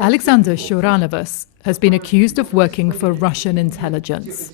Alexander Shuranovas has been accused of working for Russian intelligence,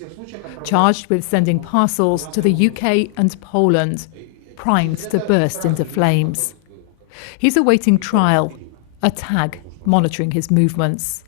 charged with sending parcels to the UK and Poland, primed to burst into flames. He's awaiting trial, a tag monitoring his movements.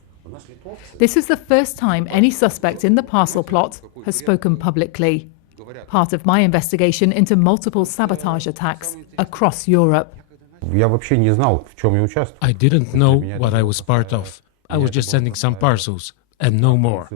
This is the first time any suspect in the parcel plot has spoken publicly, part of my investigation into multiple sabotage attacks across Europe. I didn't know what I was part of. I was just sending some parcels, and no more.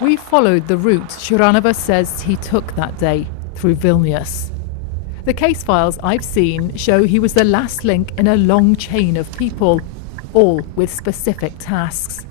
We followed the route Shuranovas says he took that day, through Vilnius. The case files I've seen show he was the last link in a long chain of people, all with specific tasks.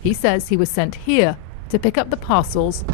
He says he was sent here to pick up the parcels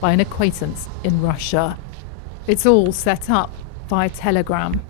by an acquaintance in Russia. It's all set up via telegram.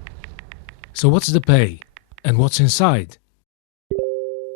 So what's the pay? And what's inside?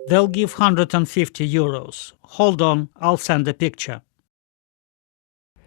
They'll give 150 euros. Hold on, I'll send a picture.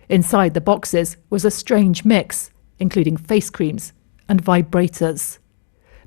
Inside the boxes was a strange mix, including face creams and vibrators.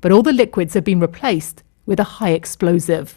But all the liquids had been replaced with a high explosive.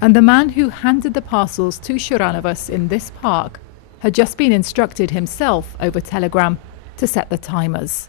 And the man who handed the parcels to Shuranovas in this park had just been instructed himself over telegram to set the timers.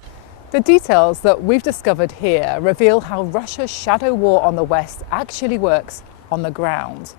The details that we've discovered here reveal how Russia's shadow war on the West actually works on the ground.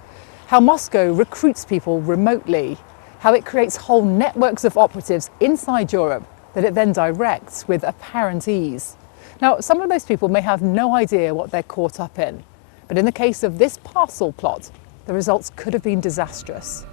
How Moscow recruits people remotely. How it creates whole networks of operatives inside Europe that it then directs with apparent ease. Now, some of those people may have no idea what they're caught up in. But in the case of this parcel plot, the results could have been disastrous.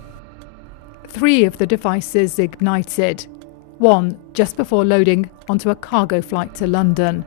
3 of the devices ignited. One just before loading onto a cargo flight to London.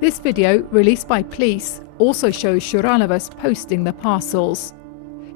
This video, released by police, also shows Shuranovas posting the parcels.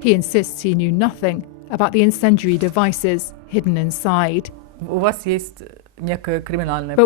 He insists he knew nothing about the incendiary devices hidden inside. But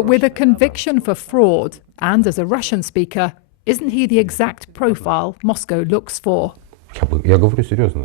with a conviction for fraud, and as a Russian speaker, isn't he the exact profile Moscow looks for?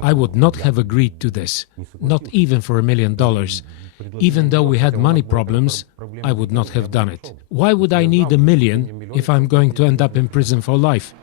I would not have agreed to this, not even for $1 million. Even though we had money problems, I would not have done it. Why would I need $1 million if I'm going to end up in prison for life?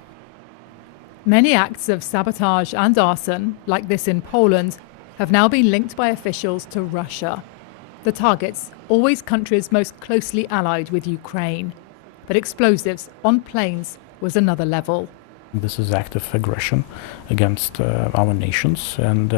Many acts of sabotage and arson, like this in Poland, have now been linked by officials to Russia. The targets, always countries most closely allied with Ukraine. But explosives on planes was another level. This is active aggression against our nations, and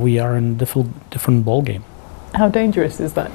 we are in a different ballgame. How dangerous is that?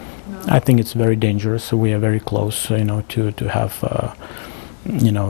I think it's very dangerous. We are very close, to have,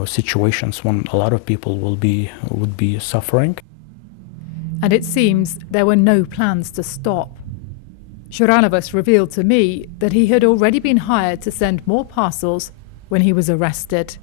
situations when a lot of people would be suffering. And it seems there were no plans to stop. Shuranovas revealed to me that he had already been hired to send more parcels when he was arrested.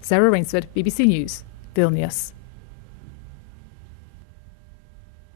Sarah Rainsford, BBC News, Vilnius.